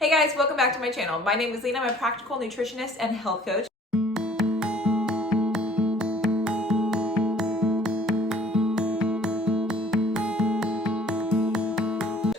Hey guys, welcome back to my channel. My name is Lena. I'm a practical nutritionist and health coach.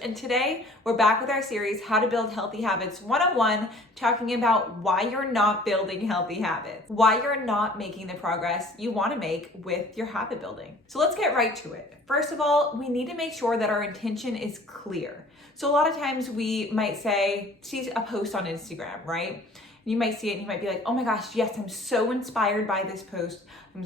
And today we're back with our series, How to Build Healthy Habits 101, talking about why you're not building healthy habits, why you're not making the progress you want to make with your habit building. So let's get right to it. First of all, we need to make sure that our intention is clear. So a lot of times we might see a post on Instagram, right? You might see it and you might be like, oh my gosh, yes, I'm so inspired by this post. I'm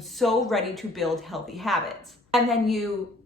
so ready to build healthy habits. And then you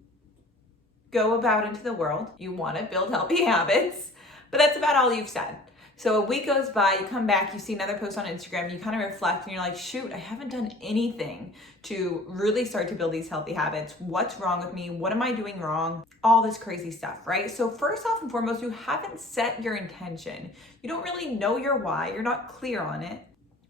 go about into the world, you want to build healthy habits, but that's about all you've said. So a week goes by, you come back, you see another post on Instagram, you kind of reflect and you're like, shoot, I haven't done anything to really start to build these healthy habits. What's wrong with me? What am I doing wrong? All this crazy stuff, right? So first off and foremost, you haven't set your intention. You don't really know your why. You're not clear on it.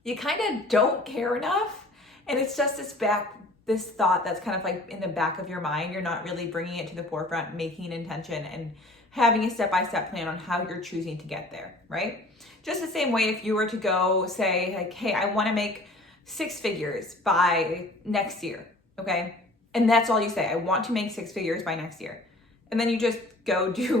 You kind of don't care enough. And it's just this thought that's kind of like in the back of your mind. You're not really bringing it to the forefront, making an intention and having a step-by-step plan on how you're choosing to get there, right? Just the same way if you were to go say like, hey, I want to make 6 figures by next year, okay? And that's all you say, I want to make 6 figures by next year. And then you just go do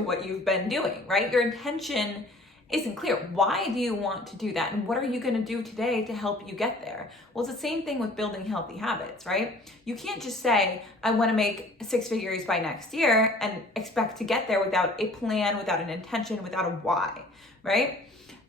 what you've been doing, right? Your intention isn't clear. Why do you want to do that? And what are you going to do today to help you get there? Well, it's the same thing with building healthy habits, right? You can't just say, I want to make 6 figures by next year and expect to get there without a plan, without an intention, without a why, right?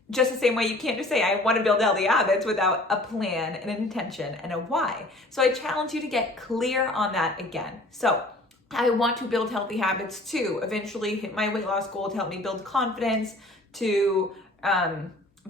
Just the same way you can't just say, I want to build healthy habits without a plan and an intention and a why. So I challenge you to get clear on that again. So I want to build healthy habits to eventually hit my weight loss goal, to help me build confidence, to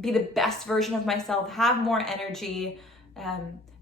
be the best version of myself, have more energy,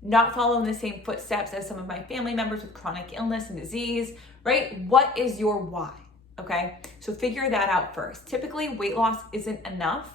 not follow in the same footsteps as some of my family members with chronic illness and disease, right? What is your why? Okay, so figure that out first. Typically, weight loss isn't enough.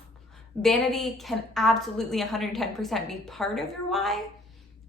Vanity can absolutely 110% be part of your why,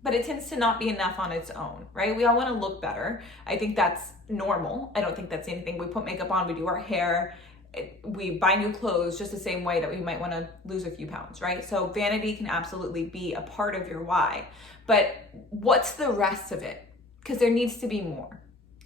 but it tends to not be enough on its own, right? We all want to look better. I think that's normal. I don't think that's anything. We put makeup on, we do our hair, we buy new clothes just the same way that we might want to lose a few pounds, right? So vanity can absolutely be a part of your why, but what's the rest of it? Because there needs to be more,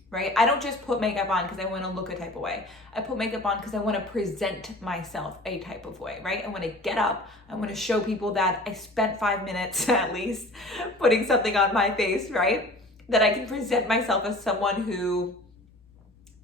right? I don't just put makeup on because I want to look a type of way. I put makeup on because I want to present myself a type of way, right? I want to get up. I want to show people that I spent 5 minutes at least putting something on my face, right? That I can present myself as someone who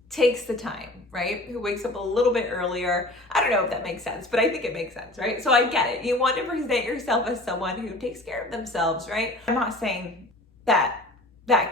takes the time, right? Who wakes up a little bit earlier. I don't know if that makes sense, but I think it makes sense, right? So I get it. You want to present yourself as someone who takes care of themselves, right? I'm not saying that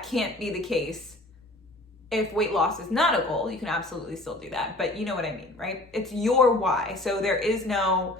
can't be the case. If weight loss is not a goal, you can absolutely still do that, but you know what I mean, right? It's your why. So there is no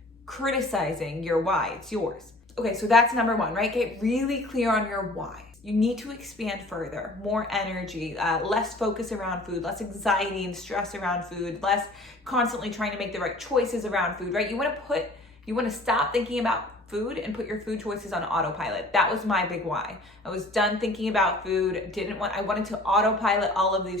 criticizing your why, it's yours. Okay, so that's number 1, right? Get really clear on your why. You need to expand further, more energy, less focus around food, less anxiety and stress around food, less constantly trying to make the right choices around food, right? You want to stop thinking about food and put your food choices on autopilot. That was my big why. I was done thinking about food, I wanted to autopilot all of these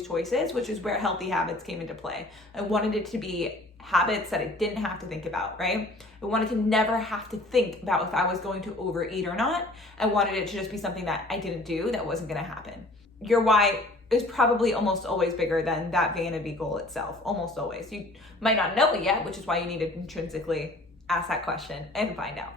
choices, which is where healthy habits came into play. I wanted it to be habits that I didn't have to think about, right? I wanted to never have to think about if I was going to overeat or not. I wanted it to just be something that I didn't do, that wasn't going to happen. Your why is probably almost always bigger than that vanity goal itself, almost always. You might not know it yet, which is why you need to intrinsically ask that question and find out.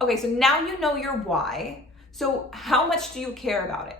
Okay, so now you know your why. So how much do you care about it?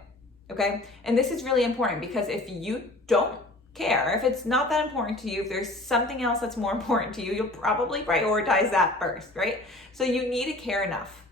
Okay, and this is really important because if you don't care, if it's not that important to you, if there's something else that's more important to you, you'll probably prioritize that first, right? So you need to care enough,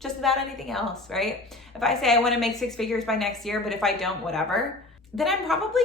just about anything else, right? If I say I want to make 6 figures by next year, but if I don't, whatever, then I'm probably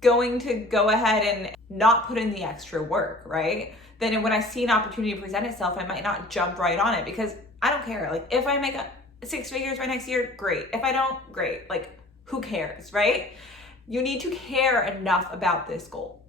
going to go ahead and not put in the extra work, right? Then when I see an opportunity to present itself, I might not jump right on it because I don't care. Like if I make 6 figures by next year, great. If I don't, great. Like who cares, right? You need to care enough about this goal.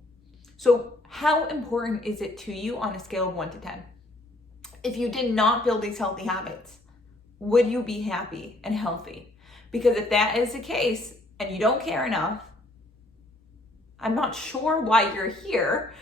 So how important is it to you on a scale of 1 to 10? If you did not build these healthy habits, would you be happy and healthy? Because if that is the case and you don't care enough, I'm not sure why you're here,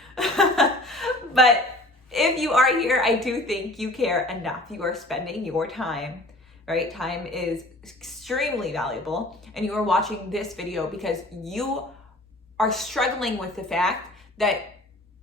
but If you are here, I do think you care enough. You are spending your time, right? Time is extremely valuable. And you are watching this video because you are struggling with the fact that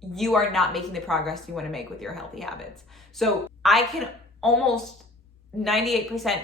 you are not making the progress you want to make with your healthy habits. So I can almost 98%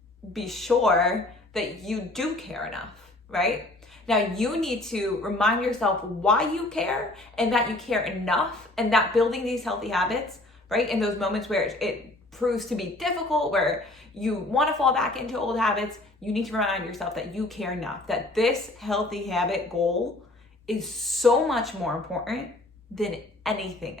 be sure that you do care enough, right? Now you need to remind yourself why you care and that you care enough, and that building these healthy habits, right? In those moments where it proves to be difficult, where you want to fall back into old habits, you need to remind yourself that you care enough, that this healthy habit goal is so much more important than anything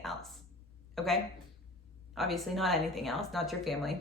else, okay? Obviously not anything else, not your family,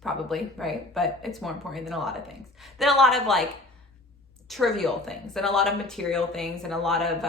probably, right? But it's more important than a lot of things, than a lot of like trivial things, and a lot of material things, and a lot of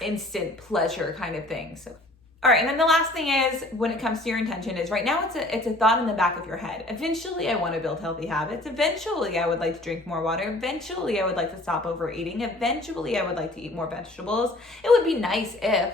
instant pleasure kind of things. So, all right, and then the last thing is, when it comes to your intention, is right now it's a thought in the back of your head. Eventually I want to build healthy habits. Eventually I would like to drink more water. Eventually I would like to stop overeating. Eventually I would like to eat more vegetables. It would be nice if,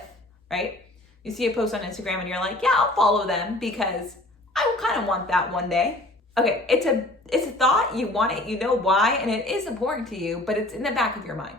right? You see a post on Instagram and you're like, yeah, I'll follow them because I kind of want that one day. Okay, it's a thought, you want it, you know why, and it is important to you, but it's in the back of your mind.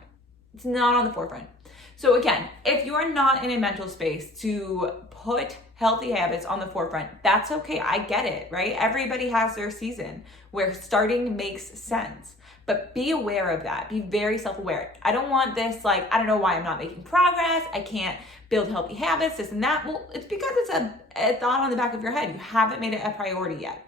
It's not on the forefront. So again, if you are not in a mental space to put healthy habits on the forefront, that's okay. I get it, right? Everybody has their season where starting makes sense. But be aware of that. Be very self-aware. I don't want this like, I don't know why I'm not making progress. I can't build healthy habits, this and that. Well, it's because it's a thought on the back of your head. You haven't made it a priority yet.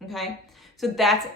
Okay, so that's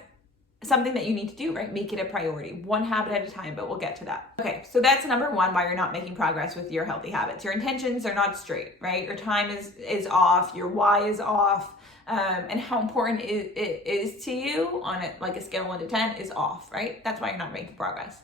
something that you need to do, right? Make it a priority, one habit at a time, but we'll get to that. Okay, so that's number one, why you're not making progress with your healthy habits. Your intentions are not straight, right? Your time is off, your why is off, and how important it is to you on it, like a scale of 1 to 10 is off, right? That's why you're not making progress.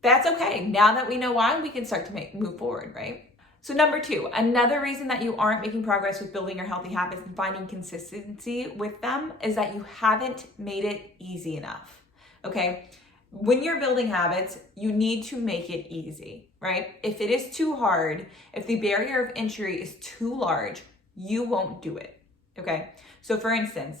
That's okay. Now that we know why, we can start to move forward, right? So number two, another reason that you aren't making progress with building your healthy habits and finding consistency with them is that you haven't made it easy enough, okay? When you're building habits, you need to make it easy, right? If it is too hard, if the barrier of entry is too large, you won't do it, okay? So for instance,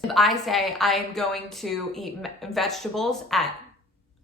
if I say I'm going to eat vegetables at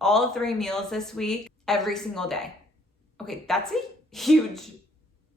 all 3 meals this week, every single day, okay, that's a huge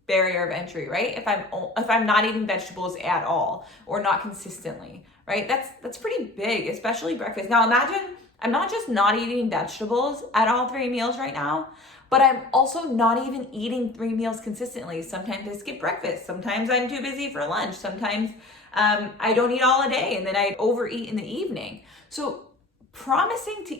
barrier of entry, right? If I'm not eating vegetables at all or not consistently, right? That's pretty big, especially breakfast. Now imagine I'm not just not eating vegetables at all 3 meals right now, but I'm also not even eating 3 meals consistently. Sometimes I skip breakfast. Sometimes I'm too busy for lunch. Sometimes I don't eat all a day and then I overeat in the evening. So promising to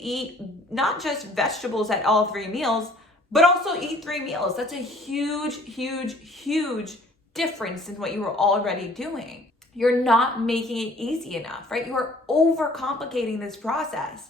eat not just vegetables at all 3 meals, but also eat 3 meals. That's a huge, huge, huge difference in what you were already doing. You're not making it easy enough, right? You are overcomplicating this process.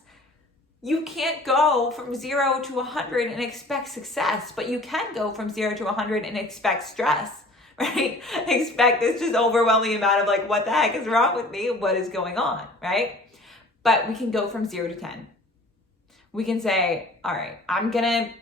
You can't go from 0 to 100 and expect success, but you can go from 0 to 100 and expect stress, right? Expect this just overwhelming amount of like, what the heck is wrong with me? What is going on, right? But we can go from 0 to 10. We can say, all right, I'm gonna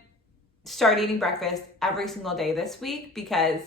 start eating breakfast every single day this week because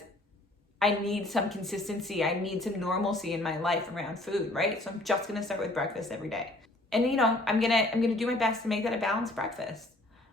I need some consistency. I need some normalcy in my life around food, right? So I'm just gonna start with breakfast every day. And I'm gonna do my best to make that a balanced breakfast.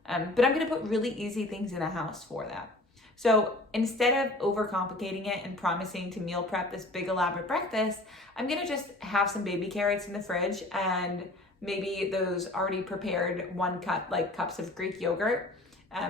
But I'm gonna put really easy things in the house for that. So instead of overcomplicating it and promising to meal prep this big elaborate breakfast, I'm gonna just have some baby carrots in the fridge and maybe those already prepared 1 cup, like cups of Greek yogurt.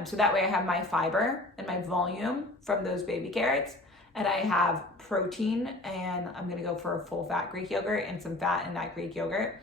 So that way I have my fiber and my volume from those baby carrots, and I have protein, and I'm gonna go for a full fat Greek yogurt and some fat in that Greek yogurt.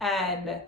And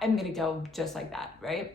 I'm gonna go just like that, right?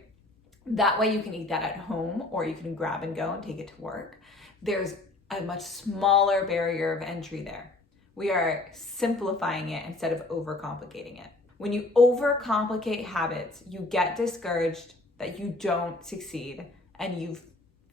That way you can eat that at home, or you can grab and go and take it to work. There's a much smaller barrier of entry there. We are simplifying it instead of overcomplicating it. When you overcomplicate habits, you get discouraged that you don't succeed and you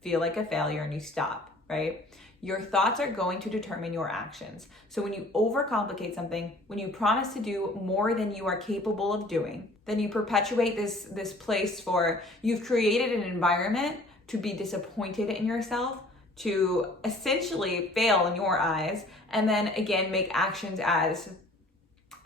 feel like a failure and you stop, right? Your thoughts are going to determine your actions. So when you overcomplicate something, when you promise to do more than you are capable of doing, then you perpetuate this place for, you've created an environment to be disappointed in yourself, to essentially fail in your eyes, and then again make actions as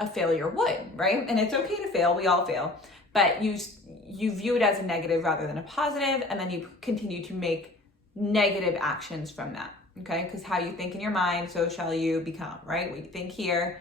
a failure would, right? And it's okay to fail, we all fail, but you view it as a negative rather than a positive, and then you continue to make negative actions from that, okay? Because how you think in your mind, so shall you become, right? What you think here,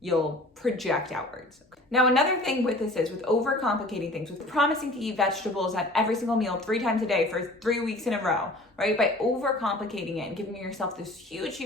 you'll project outwards. Now, another thing with this is with overcomplicating things, with promising to eat vegetables at every single meal 3 times a day for 3 weeks in a row, right? By overcomplicating it and giving yourself this huge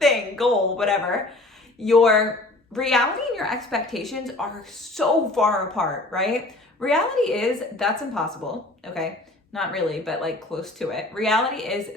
thing, goal, whatever, your reality and your expectations are so far apart, right? Reality is that's impossible, okay? Not really, but like close to it. Reality is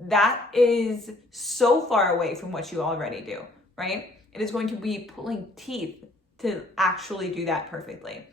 that is so far away from what you already do, right? It is going to be pulling teeth to actually do that perfectly.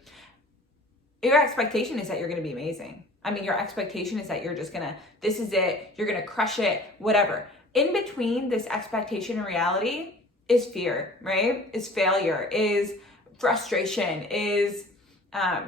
Your expectation is that you're going to be amazing. I mean, your expectation is that you're just going to, this is it, you're going to crush it, whatever. In between this expectation and reality is fear, right? Is failure, is frustration, is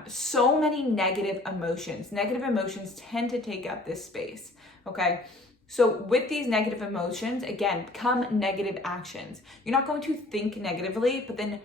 so many negative emotions. Negative emotions tend to take up this space, okay? So with these negative emotions, again, come negative actions. You're not going to think negatively, but then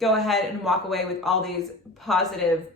go ahead and walk away with all these positive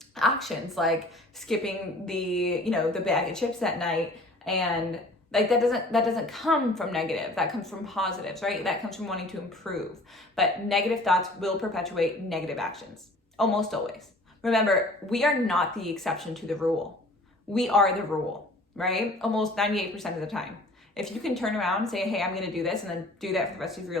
actions, like skipping the bag of chips at night, and like that doesn't come from negative. That comes from positives, right? That comes from wanting to improve. But negative thoughts will perpetuate negative actions, almost always. Remember, we are not the exception to the rule. We are the rule. Right? Almost 98% of the time. If you can turn around and say, hey, I'm going to do this, and then do that for the rest of your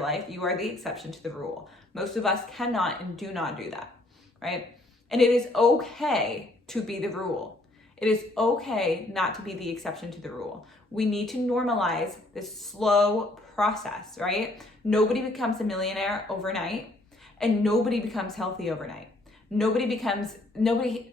life, you are the exception to the rule. Most of us cannot and do not do that, right? And it is okay to be the rule. It is okay not to be the exception to the rule. We need to normalize this slow process, right? Nobody becomes a millionaire overnight, and nobody becomes healthy overnight. Nobody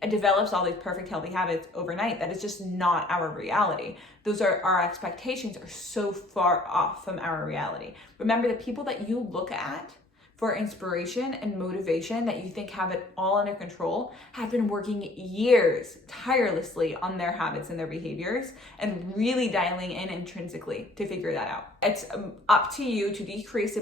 develops all these perfect healthy habits overnight. That is just not our reality. Our expectations are so far off from our reality. Remember, the people that you look at for inspiration and motivation that you think have it all under control have been working years tirelessly on their habits and their behaviors and really dialing in intrinsically to figure that out. It's up to you to decrease the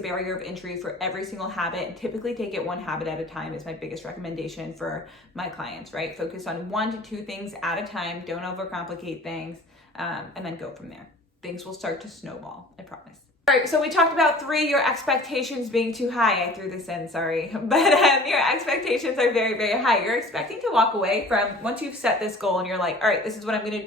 barrier of entry for every single habit, and typically take it one habit at a time is my biggest recommendation for my clients, right? Focus on 1 to 2 things at a time. Don't overcomplicate things, and then go from there. Things will start to snowball, I promise. All right, so we talked about 3, your expectations being too high. I threw this in, sorry. But your expectations are very, very high. You're expecting to walk away from, once you've set this goal and you're like, all right, this is what I'm gonna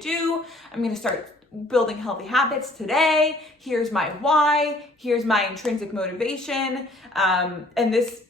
do. I'm gonna start building healthy habits today. Here's my why. Here's my intrinsic motivation. And this,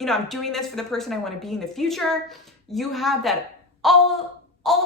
I'm doing this for the person I wanna be in the future. You have that all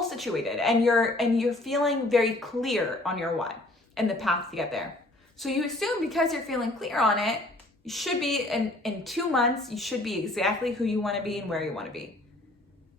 situated, and you're feeling very clear on your why and the path to get there. So you assume because you're feeling clear on it, you should be, in 2 months, you should be exactly who you want to be and where you want to be.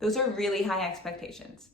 Those are really high expectations,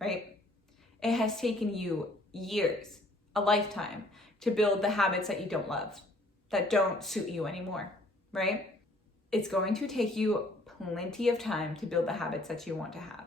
right? It has taken you years, a lifetime, to build the habits that you don't love, that don't suit you anymore, right? It's going to take you plenty of time to build the habits that you want to have.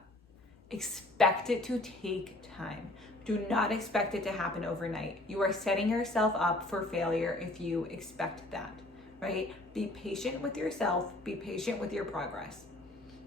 Expect it to take time. Do not expect it to happen overnight. You are setting yourself up for failure if you expect that, right? Be patient with yourself. Be patient with your progress.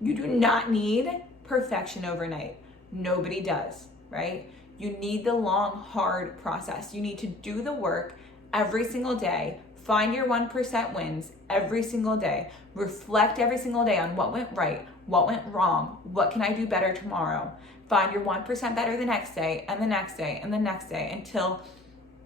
You do not need perfection overnight. Nobody does, right? You need the long, hard process. You need to do the work every single day. Find your 1% wins every single day. Reflect every single day on what went right, what went wrong, what can I do better tomorrow. Find your 1% better the next day, and the next day, and the next day, until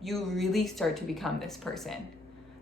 you really start to become this person.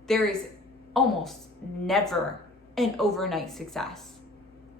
There is almost never an overnight success.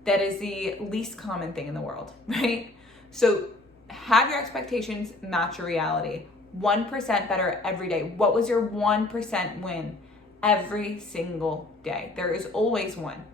That is the least common thing in the world, right? So have your expectations match your reality. 1% better every day. What was your 1% win every single day? There is always one.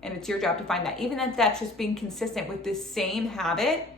And it's your job to find that. Even if that's just being consistent with the same habit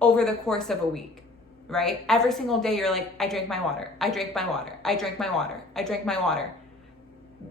over the course of a week, right? Every single day you're like, I drank my water, I drank my water, I drank my water, I drank my water.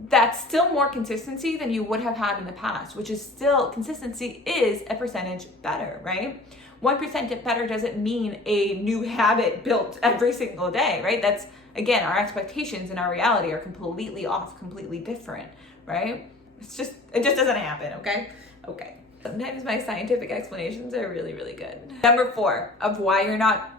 That's still more consistency than you would have had in the past, which is still, consistency is a percentage better, right? 1% better doesn't mean a new habit built every single day, right? That's, again, our expectations and our reality are completely off, completely different, right? It just doesn't happen, okay? Okay. Sometimes my scientific explanations are really, really good. Number 4 of why you're not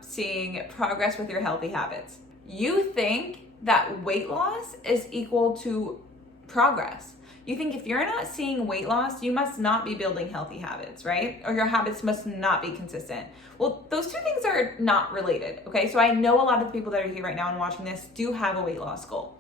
seeing progress with your healthy habits. You think that weight loss is equal to progress. You think if you're not seeing weight loss, you must not be building healthy habits, right? Or your habits must not be consistent. Well, those two things are not related, okay? So I know a lot of the people that are here right now and watching this do have a weight loss goal.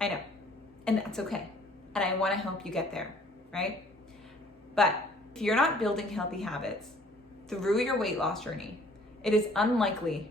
I know, and that's okay. And I wanna help you get there, right? But if you're not building healthy habits through your weight loss journey, it is unlikely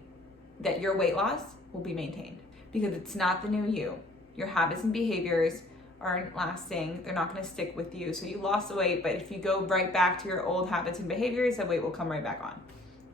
that your weight loss will be maintained because it's not the new you. Your habits and behaviors aren't lasting. They're not going to stick with you. So you lost the weight, but if you go right back to your old habits and behaviors, that weight will come right back on,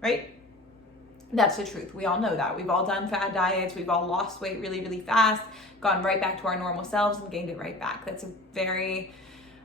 right? That's the truth. We all know that. We've all done fad diets. We've all lost weight really, really fast, gone right back to our normal selves and gained it right back. That's a very,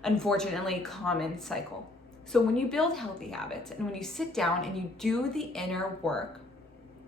unfortunately, common cycle. So when you build healthy habits and when you sit down and you do the inner work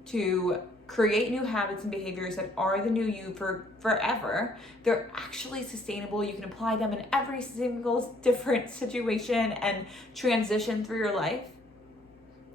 to create new habits and behaviors that are the new you for forever, they're actually sustainable. You can apply them in every single different situation and transition through your life.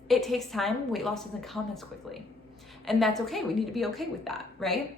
It takes time. Weight loss doesn't come as quickly. And that's okay. We need to be okay with that, right?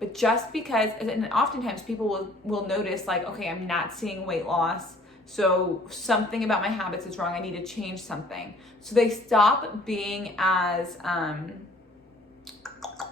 But just because, and oftentimes people will notice like, okay, I'm not seeing weight loss, so something about my habits is wrong. I need to change something. So they stop being as,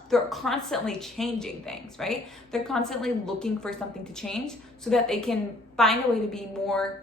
they're constantly changing things, right? They're constantly looking for something to change so that they can find a way to be more,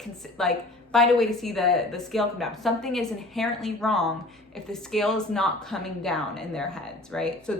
find a way to see the scale come down. Something is inherently wrong if the scale is not coming down in their heads, right? So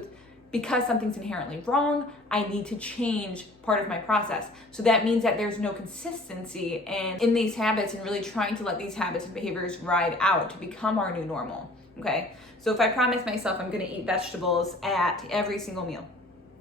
because something's inherently wrong, I need to change part of my process. So that means that there's no consistency in these habits and really trying to let these habits and behaviors ride out to become our new normal, okay? So if I promise myself I'm gonna eat vegetables at every single meal,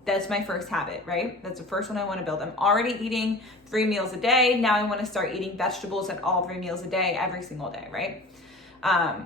that's my first habit, right? That's the first one I wanna build. I'm already eating 3 meals a day. Now I wanna start eating vegetables at all 3 meals a day, every single day, right?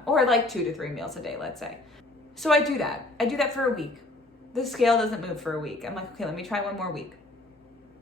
Or like 2 to 3 meals a day, let's say. So I do that. I do that for a week. The scale doesn't move for a week. I'm like, okay, let me try one more week.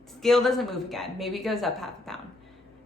Scale doesn't move again. Maybe it goes up half a pound.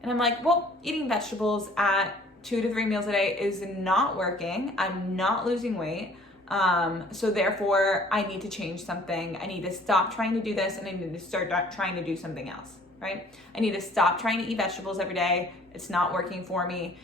And I'm like, well, eating vegetables at 2 to 3 meals a day is not working. I'm not losing weight. So therefore I need to change something. I need to stop trying to do this and I need to start trying to do something else, right? I need to stop trying to eat vegetables every day. It's not working for me.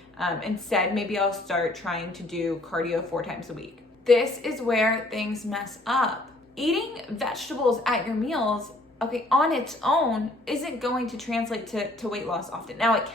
Instead, maybe I'll start trying to do cardio 4 times a week. This is where things mess up. Eating vegetables at your meals, okay, on its own isn't going to translate to weight loss often. Now it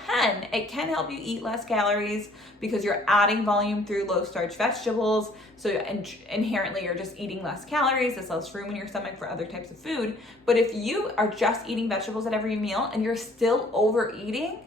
can help you eat less calories because you're adding volume through low starch vegetables. So inherently you're just eating less calories, there's less room in your stomach for other types of food. But if you are just eating vegetables at every meal and you're still overeating,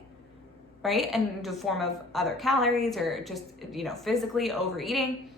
right? And in the form of other calories or just, physically overeating,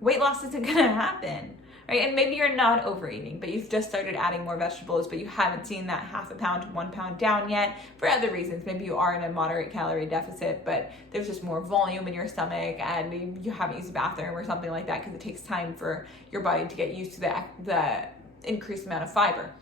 weight loss isn't gonna happen. Right? And maybe you're not overeating, but you've just started adding more vegetables, but you haven't seen that half a pound to 1 pound down yet for other reasons. Maybe you are in a moderate calorie deficit, but there's just more volume in your stomach and you haven't used the bathroom or something like that because it takes time for your body to get used to the increased amount of fiber.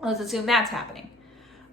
Let's assume that's happening.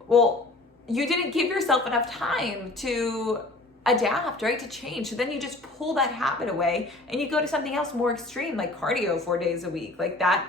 Well, you didn't give yourself enough time to adapt, right? To change. So then you just pull that habit away and you go to something else more extreme, like cardio 4 days a week. Like that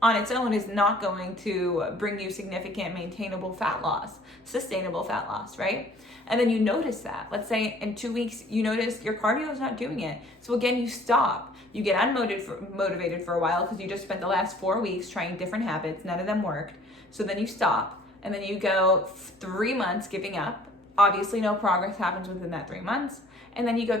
on its own is not going to bring you significant maintainable fat loss, sustainable fat loss, right? And then you notice that. Let's say in 2 weeks, you notice your cardio is not doing it. So again, you stop. You get unmotivated for a while because you just spent the last 4 weeks trying different habits. None of them worked. So then you stop and then you go 3 months giving up. Obviously, no progress happens within that 3 months. And then you go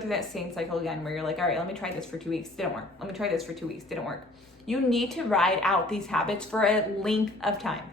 through that same cycle again where you're like, all right, let me try this for 2 weeks. Didn't work. Let me try this for 2 weeks. Didn't work. You need to ride out these habits for a length of time.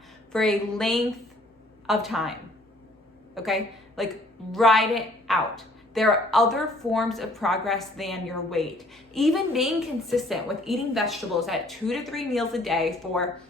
Okay? Like, ride it out. There are other forms of progress than your weight. Even being consistent with eating vegetables at 2 to 3 meals a day for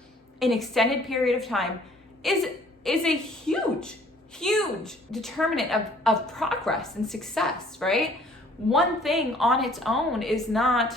an extended period of time is a huge determinant of progress and success, right? one thing on its own it's not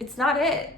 it.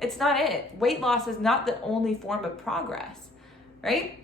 It's not it. Weight loss is not the only form of progress, right?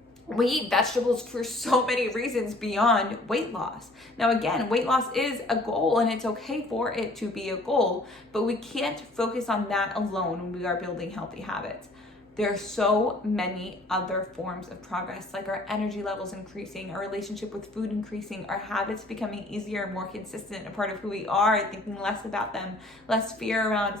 We eat vegetables for so many reasons beyond weight loss. Now, again, weight loss is a goal and it's okay for it to be a goal, but we can't focus on that alone when we are building healthy habits. There are so many other forms of progress, like our energy levels increasing, our relationship with food increasing, our habits becoming easier, more consistent, a part of who we are, thinking less about them, less fear around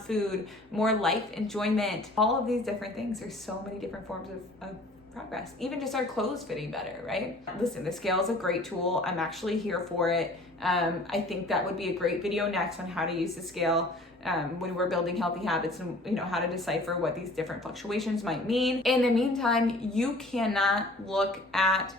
food, more life enjoyment. All of these different things. There's so many different forms of progress. Even just our clothes fitting better, right? Listen, the scale is a great tool. I'm actually here for it. I think that would be a great video next on how to use the scale when we're building healthy habits, and how to decipher what these different fluctuations might mean. In the meantime, you cannot look at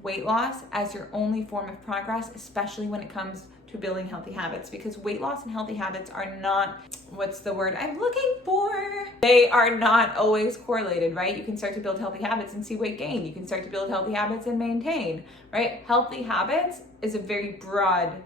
weight loss as your only form of progress, especially when it comes to building healthy habits, because weight loss and healthy habits are not, what's the word I'm looking for? They are not always correlated, right? You can start to build healthy habits and see weight gain. You can start to build healthy habits and maintain, right? Healthy habits is a very broad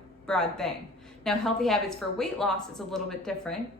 thing. Now, healthy habits for weight loss is a little bit different.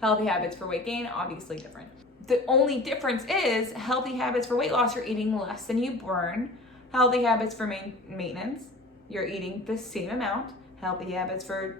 Healthy habits for weight gain, obviously different. The only difference is healthy habits for weight loss, you're eating less than you burn. Healthy habits for maintenance, you're eating the same amount. Healthy habits for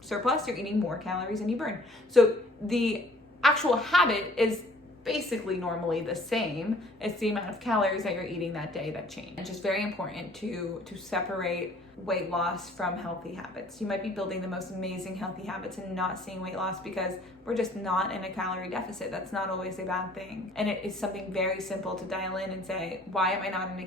surplus, you're eating more calories than you burn. So the actual habit is basically normally the same. It's the amount of calories that you're eating that day that change. It's just very important to separate weight loss from healthy habits. You might be building the most amazing healthy habits and not seeing weight loss because we're just not in a calorie deficit. That's not always a bad thing. And it is something very simple to dial in and say, why am I not in a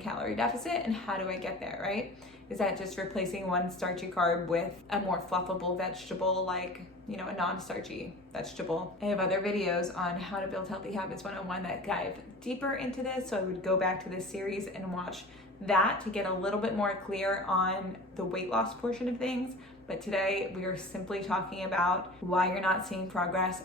calorie deficit and how do I get there, right? Is that just replacing one starchy carb with a more fluffable vegetable, like, a non-starchy vegetable? I have other videos on how to build healthy habits 101 that dive deeper into this. So I would go back to this series and watch that to get a little bit more clear on the weight loss portion of things. But today we are simply talking about why you're not seeing progress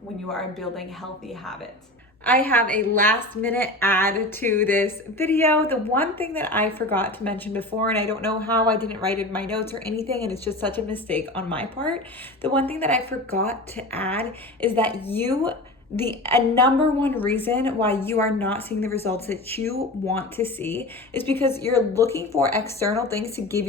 when you are building healthy habits. I have a last minute add to this video. The one thing that I forgot to mention before, and I don't know how I didn't write it in my notes or anything, and it's just such a mistake on my part. The one thing that I forgot to add is that a number one reason why you are not seeing the results that you want to see is because you're looking for external things to give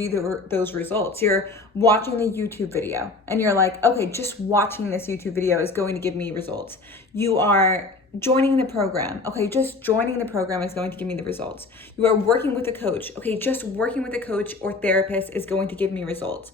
you those results. You're watching a YouTube video and you're like, okay, just watching this YouTube video is going to give me results. You are joining the program. Okay, just joining the program is going to give me the results. You are working with a coach. Okay, just working with a coach or therapist is going to give me results.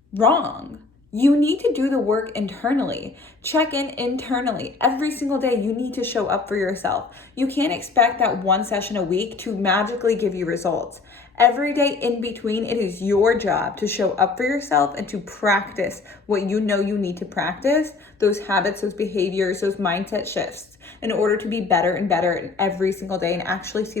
Wrong. You need to do the work internally. Check in internally. Every single day, you need to show up for yourself. You can't expect that one session a week to magically give you results. Every day in between, it is your job to show up for yourself and to practice what you know you need to practice, those habits, those behaviors, those mindset shifts, in order to be better and better every single day and actually see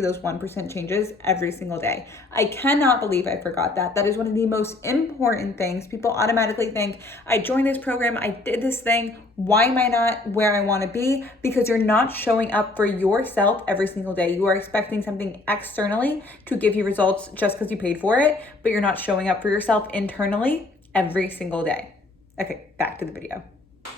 those 1% changes every single day. I cannot believe I forgot that. That is one of the most important things. People automatically think, I joined this program, I did this thing, why am I not where I want to be? Because you're not showing up for yourself every single day. You are expecting something externally to give you results just because you paid for it, but you're not showing up for yourself internally every single day. Okay, back to the video.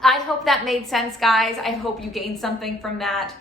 I hope that made sense, guys. I hope you gained something from that.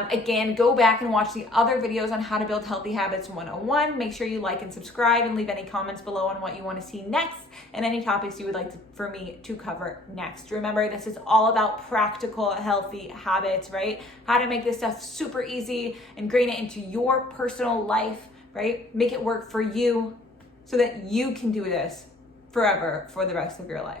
Again, go back and watch the other videos on how to build healthy habits 101. Make sure you like and subscribe and leave any comments below on what you want to see next and any topics you would like for me to cover next. Remember, this is all about practical, healthy habits, right? How to make this stuff super easy, ingrain it into your personal life, right? Make it work for you so that you can do this forever for the rest of your life.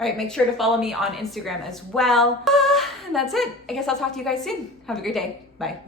All right, make sure to follow me on Instagram as well. And that's it. I guess I'll talk to you guys soon. Have a great day. Bye.